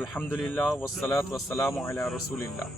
আলহামদুলিল্লাহ ওয়াসসালাতু ওয়াসসালামু আলা রাসূলিল্লাহ।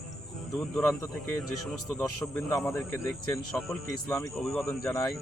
দূর দূরান্ত থেকে যে সমস্ত দর্শকবৃন্দ আমাদেরকে দেখছেন সকলকে ইসলামিক অভিবাদন জানাই।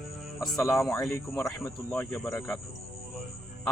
আসসালামু আলাইকুম ওয়া রাহমাতুল্লাহি ওয়া বারাকাতুহু।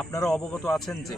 আপনারা অবগত আছেন যে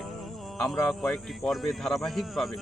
আমরা কয়েকটি পর্বে ধারাবাহিকভাবে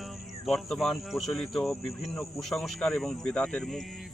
বর্তমান প্রচলিত বিভিন্ন কুসংস্কার এবং বিদআতের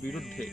বিরুদ্ধে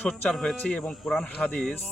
সোচ্চার হয়েছি এবং কোরআন হাদিস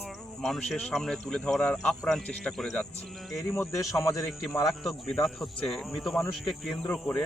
মানুষের সামনে তুলে ধরার আপ্রাণ চেষ্টা করে যাচ্ছি। এরই মধ্যে সমাজের একটি মারাত্মক বিদআত হচ্ছে মৃত মানুষকে কেন্দ্র করে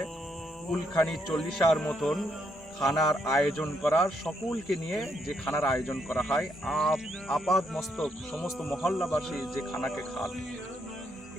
কুলখানি 40 মতন খানার আয়োজন করার, সকলকে নিয়ে যে খানার আয়োজন করা হয়, আপাদ মস্তক সমস্ত মহল্লাবাসী যে খানাকে খান।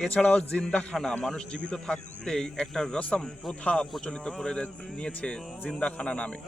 এছাড়াও জিন্দা খানা, মানুষ জীবিত থাকতেই একটা রসম প্রথা প্রচলিত করে নিয়েছে জিন্দা খানা নামে।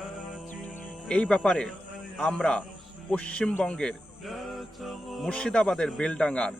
এই ব্যাপারে আমরা পশ্চিমবঙ্গের মুর্শিদাবাদের বেলডাঙ্গার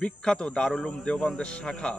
বিখ্যাত দারুল উলুম দেওবন্দের শাখা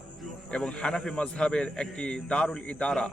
এবং হানাফি মাজহাবের একটি দারুল ইদারা,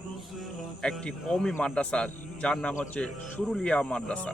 একটি কওমি মাদ্রাসার যার নাম হচ্ছে সুরুলিয়া মাদ্রাসা।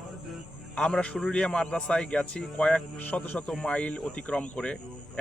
আমরা সুরুলিয়া মাদ্রাসায় গেছি কয়েক শত শত মাইল অতিক্রম করে,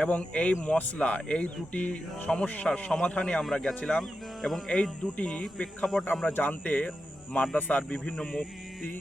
এবং এই মসলা, এই দুটি সমস্যার সমাধানে আমরা গেছিলাম এবং এই দুটি প্রেক্ষাপট আমরা জানতে মাদ্রাসার বিভিন্ন মুফতি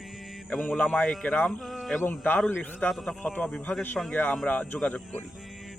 এবং ওলামায়ে কেরাম এবং দারুল ইফতা তথা ফতোয়া বিভাগের সঙ্গে আমরা যোগাযোগ করি,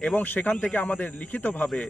এবং সেখান থেকে আমাদের লিখিতভাবে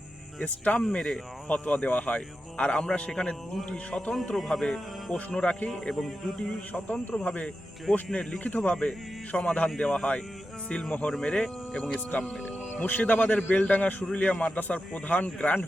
স্টাম্প মেরে ফতোয়া দেওয়া হয়। আর আমরা সেখানে দুটি স্বতন্ত্রভাবে প্রশ্ন রাখি এবং দুটি স্বতন্ত্রভাবে প্রশ্নের লিখিতভাবে সমাধান দেওয়া হয় সিলমোহর মেরে এবং স্টাম্প মেরে। মুর্শিদাবাদের বেলডাঙ্গা সুরুলিয়া মাদ্রাসার প্রধান গ্র্যান্ড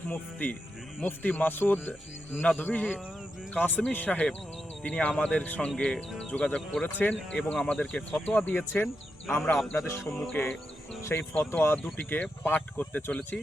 মুফতি মাসুদ নদভী কাসমি সাহেব, তিনি আমাদের সঙ্গে যোগাযোগ করেছেন এবং আমাদেরকে ফতোয়া দিয়েছেন। আমরা আপনাদের সম্মুখে সেই ফতোয়া দুটিকে পাঠ করতে চলেছি,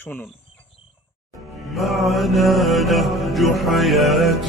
শুনুন। معنا نهج حياة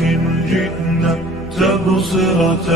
جئنا تبصرة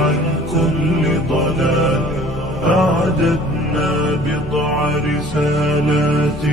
عن كل ضلال أعددنا بضع رسالات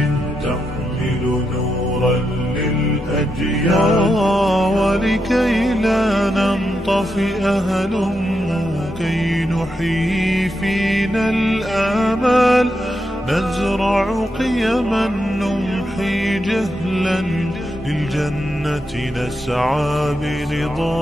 تحمل نورا للأجيال ولكي لا ننطفئ هلموا كي نحيي فينا الآمال نزرع قيما نمحي جهلا للجنة نسعى برضا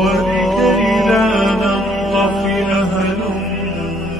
ولكي لا ننطفئ هلم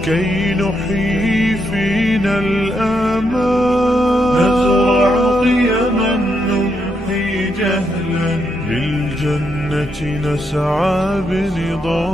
كي نحيي فينا الآمال نزرع قيما نمحي جهلا للجنة نسعى برضا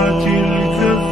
آت الكف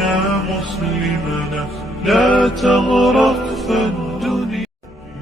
يا مسلمنا لا تغرق فالدنيا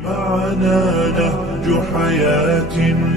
معنا نهج حياة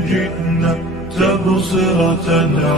جئنا تبصرة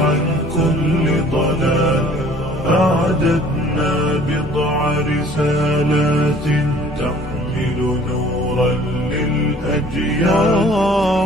عن كل ضلال أعددنا بضع رسالات تحمل نورا للأجيال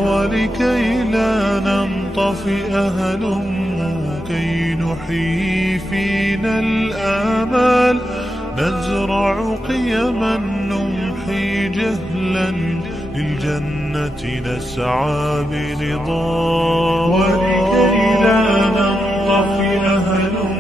ولكي لا ننطفئ هلموا كي نحيي فينا الآمال نزرع قيما نمحي جهلا للجنة نسعى برضا ولكي لا ننطفئ هلم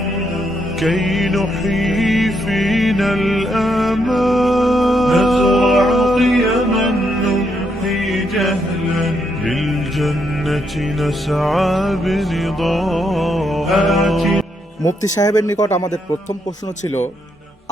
كي نحيي فينا الآمال نزرع قيما نمحي جهلا للجنة نسعى برضا মুফতি সাহেবের নিকট আমাদের প্রথম প্রশ্ন ছিল,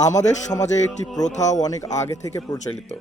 আমাদের সমাজে একটি প্রথা অনেক আগে থেকে প্রচলিত,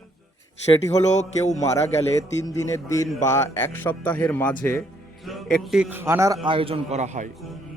সেটি হলো কেউ মারা গেলে 3 দিনের দিন বা 1 সপ্তাহের মাঝে একটি খানার আয়োজন করা হয়।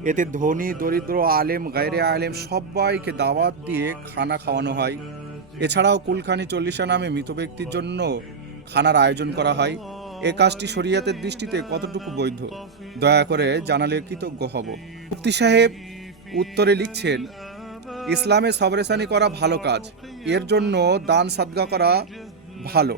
এতে ধনী দরিদ্র আলেম গায়রে আলেম সবাইকে দাওয়াত দিয়ে খানা খাওয়ানো হয়। এছাড়াও কুলখানি 40 নামে মৃত ব্যক্তির জন্য খানার আয়োজন করা হয়। এ কাজটি শরীয়তের দৃষ্টিতে কতটুকু বৈধ, দয়া করে জানালে কৃতজ্ঞ হব। মুফতি সাহেব উত্তরে লিখছেন, ইসলামে সবরেসানি করা ভালো কাজ, এর জন্য দান সাদকা করা ভালো।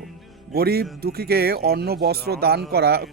গরিব দুঃখীকে অন্ন বস্ত্র দান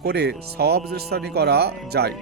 করে সওয়াবরেসানি করা যায়,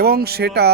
এবং সেটা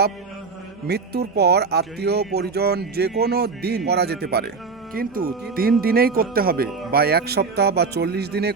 মৃত্যুর পর আত্মীয় পরিজন যে কোনো দিন করা যেতে পারে, কিন্তু 3 দিনেই করতে হবে বা 1 সপ্তাহ বা 40 দিনে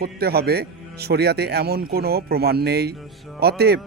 করতে হবে, শরিয়াতে এমন কোনো প্রমাণ নেই। অতএব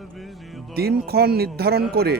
দিনক্ষণ নির্ধারণ করে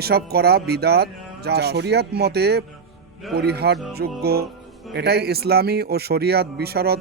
এসব করা বিদআত, যা শরিয়াত মতে পরিহারযোগ্য। এটাই ইসলামী ও শরিয়াত বিশারদ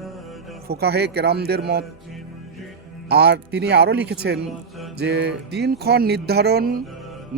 ফুকাহে কেরামদের মত। আর তিনি আরও লিখেছেন যে দিনক্ষণ নির্ধারণ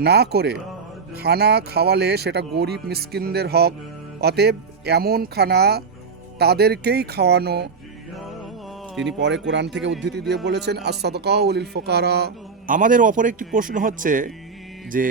না করে খানা খাওয়ালে সেটা গরিব মিসকিনদের হক, অতএব এমন খানা তাদেরকেই খাওয়ানো। তিনি পরে কোরআন থেকে উদ্ধৃতি দিয়ে বলেছেন আস-সাদাকাউ লিল ফুকারা। আমাদের অপর একটি প্রশ্ন হচ্ছে যে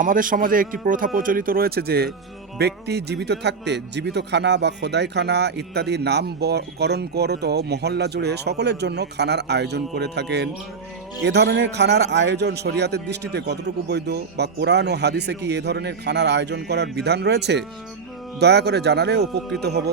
আমাদের সমাজে একটি প্রথা প্রচলিত রয়েছে যে ব্যক্তি জীবিত থাকতে জীবিত খানা বা খোদাই খানা ইত্যাদি নামকরণ করত মহল্লা জুড়ে সকলের জন্য খানার আয়োজন করে থাকেন। এ ধরনের খানার আয়োজন শরিয়াতের দৃষ্টিতে কতটুকু বৈধ, বা কোরআন ও হাদিসে কি এ ধরনের খানার আয়োজন করার বিধান রয়েছে? দয়া করে জানালে উপকৃত হব।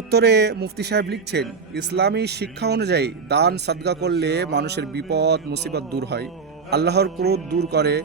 উত্তরে মুফতি সাহেব লিখছেন, ইসলামী শিক্ষা অনুযায়ী দান সাদকা করলে মানুষের বিপদ মুসিবত দূর হয়, আল্লাহর ক্রোধ দূর করে।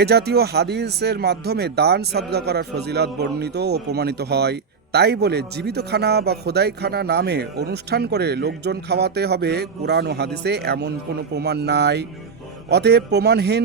এ জাতীয় হাদিসের মাধ্যমে দান সাদকা করার ফজিলত বর্ণিত ও প্রমাণিত হয়। তাই বলে জীবিত খানা বা খোদাই খানা নামে অনুষ্ঠান করে লোকজন খাওয়াতে হবে, কোরআন ও হাদিসে এমন কোনো প্রমাণ নাই। অতএব প্রমাণহীন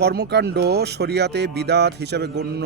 কর্মকাণ্ড শরিয়াতে বিদাত হিসাবে গণ্য,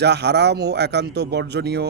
যা হারাম ও একান্ত বর্জনীয়।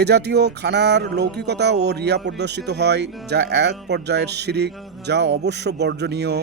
এ জাতীয় খানার লৌকিকতা ও রিয়া প্রদর্শিত হয়, যা এক পর্যায়ের শিরিক, যা অবশ্য বর্জনীয়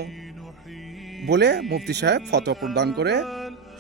বলে মুফতি সাহেব ফতোয়া প্রদান করে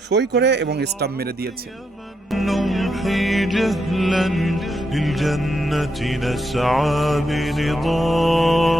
সই করে এবং স্টাম্প মেরে দিয়েছে। نمحي جهلا للجنة نسعى برضا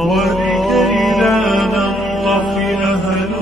ولكي لا ننطفئ أهل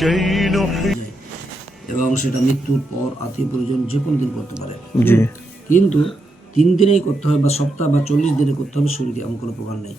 كي نحيي এবং সেটা মৃত্যুর পর আত্মীয় পরিজন যে কোনো দিন করতে পারে, কিন্তু 3 দিনেই করতে হবে বা সপ্তাহ বা 40 দিনে করতে হবে, শরীরে এমন কোনো প্রমাণ নেই।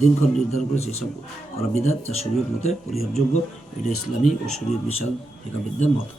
দিনক্ষণ নির্ধারণ করে সেসব করা বিধাত, যা শরীয়ত মতে পরিহারযোগ্য। এটা ইসলামী ও শরীয়ত বিশাল ফিকাহবিদদের মত।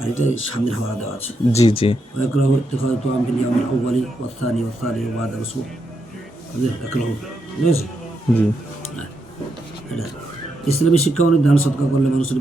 আর এটা সামনের হাওয়া দেওয়া আছে। জি জি। একরাহ ইত্তিখাযু তাআমিল ইয়াউমিল আউয়ালি ওয়াস সানি ওয়াস সালিস ওয়া বা'দা রাসূল। একরাহ ঠিক আছে? জি। এটা ইসলামী শিক্ষা অনুযায়ী দান সদকা করলে মানুষের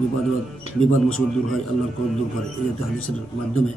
বিপদ মুসিবত দূর হয়, আল্লাহর ক্রোধ দূর করে। এই জাতীয় হাদিসের মাধ্যমে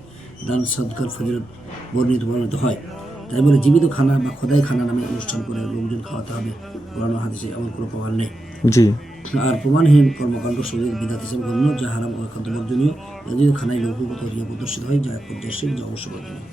দান সদকার ফজিলত বর্ণিত হয়। তাই বলে জীবিত খানা বা খোদাই খানা নামে অনুষ্ঠান করে লোকজন খাওয়াতে হবে, কোরআন ও হাদিসে এমন কোনো প্রমাণ নেই। জি। আর প্রমাণহীন কর্মকাণ্ড শরীর বিধাত হিসেবে গণ্য, যা হারাম ও একান্ত বর্জনীয়। এদিকে খানায় লৌকিকতা রিয়া প্রদর্শিত হয়, যা এক পর্যায়ের শিরক, যা অবশ্য বর্জনীয়।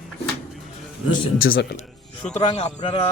বুঝেছেন? জাযাকাল্লাহ। সুতরাং আপনারা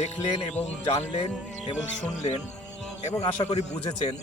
দেখলেন এবং জানলেন এবং শুনলেন এবং আশা করি বুঝেছেন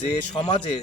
যে সমাজে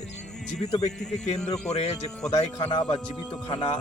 জীবিত ব্যক্তিকে কেন্দ্র করে যে খোদাই খানা বা জীবিত খানা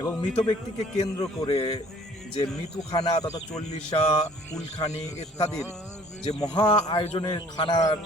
এবং মৃত ব্যক্তিকে কেন্দ্র করে যে মৃত্যুখানা তথা চল্লিশা, কুলখানি ইত্যাদির যে মহা আয়োজনের খানার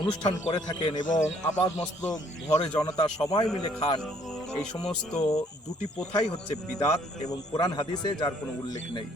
অনুষ্ঠান করে থাকেন এবং আপাদ মস্তক ঘরে জনতা সবাই মিলে খান, এই সমস্ত দুটি প্রথাই হচ্ছে বিদাত এবং কোরআন হাদিসে যার কোনো উল্লেখ নেই।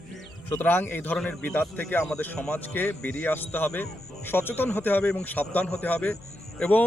সুতরাং এই ধরনের বিদাত থেকে আমাদের সমাজকে বেরিয়ে আসতে হবে, সচেতন হতে হবে এবং সাবধান হতে হবে এবং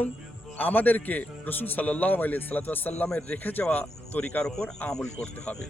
আমাদেরকে রাসূল সাল্লাল্লাহু আলাইহি সাল্লামের রেখে যাওয়া তরিকার উপর আমল করতে হবে।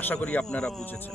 আশা করি আপনারা বুঝেছেন।